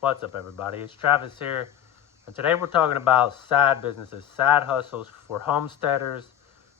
What's up, everybody? It's Travis here, and today we're talking about side businesses, side hustles for homesteaders,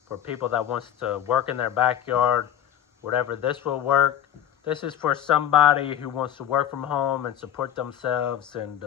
for people that wants to work in their backyard, whatever. This will work. This is for somebody who wants to work from home and support themselves, and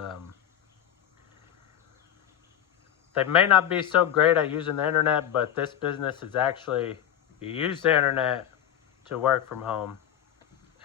they may not be so great at using the internet, but this business is actually, you use the internet to work from home,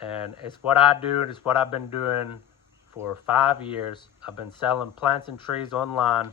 and it's what I do, and it's what I've been doing for 5 years. I've been selling plants and trees online,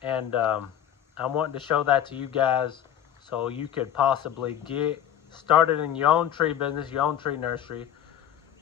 and I'm wanting to show that to you guys so you could possibly get started in your own tree business, your own tree nursery.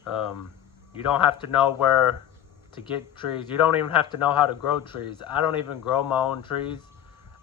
You don't have to know where to get trees. You don't even have to know how to grow trees. I don't even grow my own trees.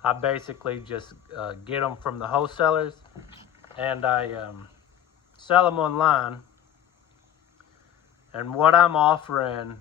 I basically just get them from the wholesalers, and I sell them online. And what I'm offering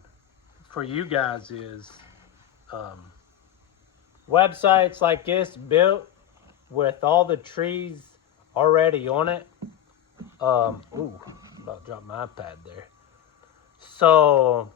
for you guys is websites like this built with all the trees already on it. Ooh, about to drop my iPad there. So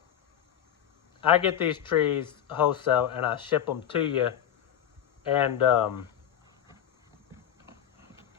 I get these trees wholesale and I ship them to you, and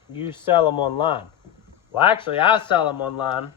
you sell them online. Well, actually, I sell them online.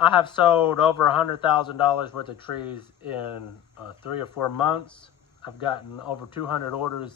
I have sold over $100,000 worth of trees in 3 or 4 months. I've gotten over 200 orders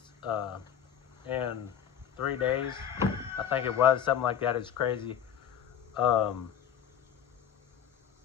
in 3 days. I think it was something like that. It's crazy.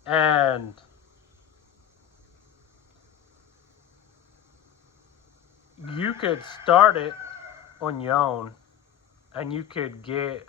And you could start it on your own, and you could get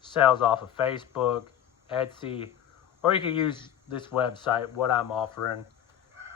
sales off of Facebook, Etsy, or you could use this website, what I'm offering,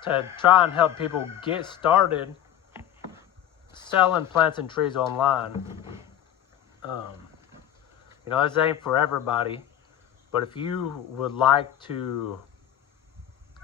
to try and help people get started selling plants and trees online. This ain't for everybody, but if you would like to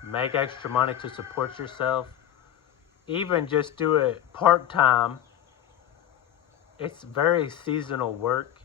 make extra money to support yourself, even just do it part-time, it's very seasonal work.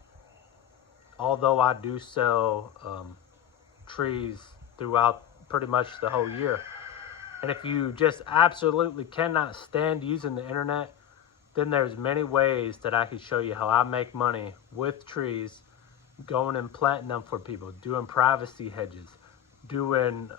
Although I do sell trees throughout pretty much the whole year. And if you just absolutely cannot stand using the internet, then there's many ways that I can show you how I make money with trees, going and planting them for people, doing privacy hedges, doing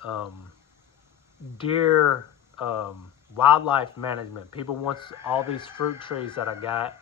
deer wildlife management. People want all these fruit trees that I got.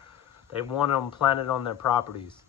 They want them planted on their properties.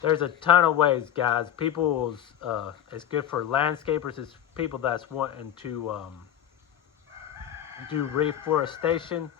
There's a ton of ways, guys. It's good for landscapers. It's people that's wanting to do reforestation.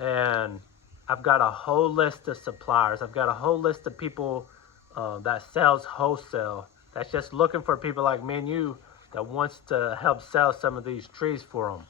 And I've got a whole list of suppliers. I've got a whole list of people that sells wholesale. That's just looking for people like me and you that wants to help sell some of these trees for them.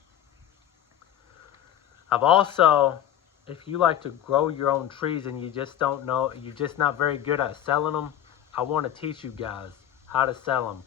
I've also, if you like to grow your own trees and you just don't know, you're just not very good at selling them, I want to teach you guys how to sell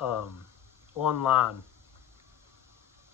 them online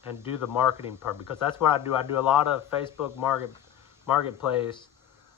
and do the marketing part, because that's what I do. I do a lot of Facebook marketplace.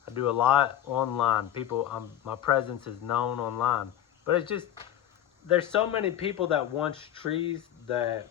I do a lot online. My presence is known online, but it's just, there's so many people that want trees that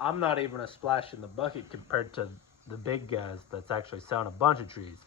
I'm not even a splash in the bucket compared to the big guys that's actually selling a bunch of trees.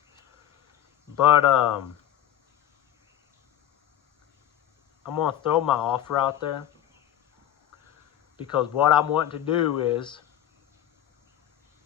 But I'm gonna throw my offer out there, because what I'm wanting to do is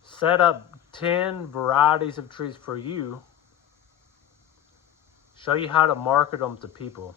set up 10 varieties of trees for you, show you how to market them to people.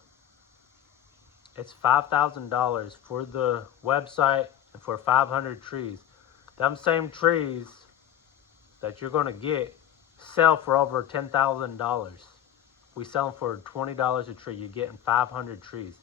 It's $5,000 for the website and for 500 trees. Them same trees that you're going to get sell for over $10,000. We sell them for $20 a tree. You're getting 500 trees.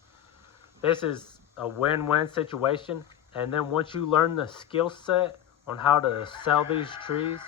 This is a win-win situation. And then once you learn the skill set on how to sell these trees,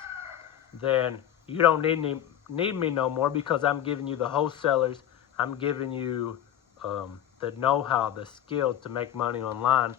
then you don't need me no more, because I'm giving you the wholesalers. I'm giving you the know-how, the skill to make money online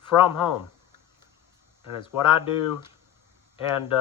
from home. And it's what I do. And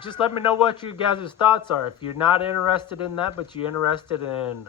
just let me know what you guys' thoughts are. If you're not interested in that, but you're interested in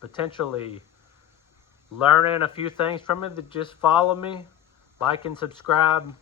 potentially learning a few things from it, then just follow me, like and subscribe.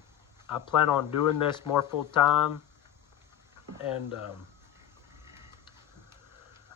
I plan on doing this more full time, and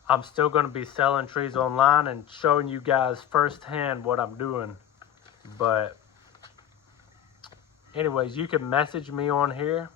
I'm still going to be selling trees online and showing you guys firsthand what I'm doing. But anyways, you can message me on here,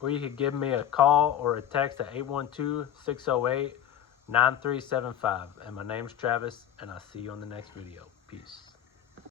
or you can give me a call or a text at 812-608-9375. And my name's Travis, and I'll see you on the next video. Peace.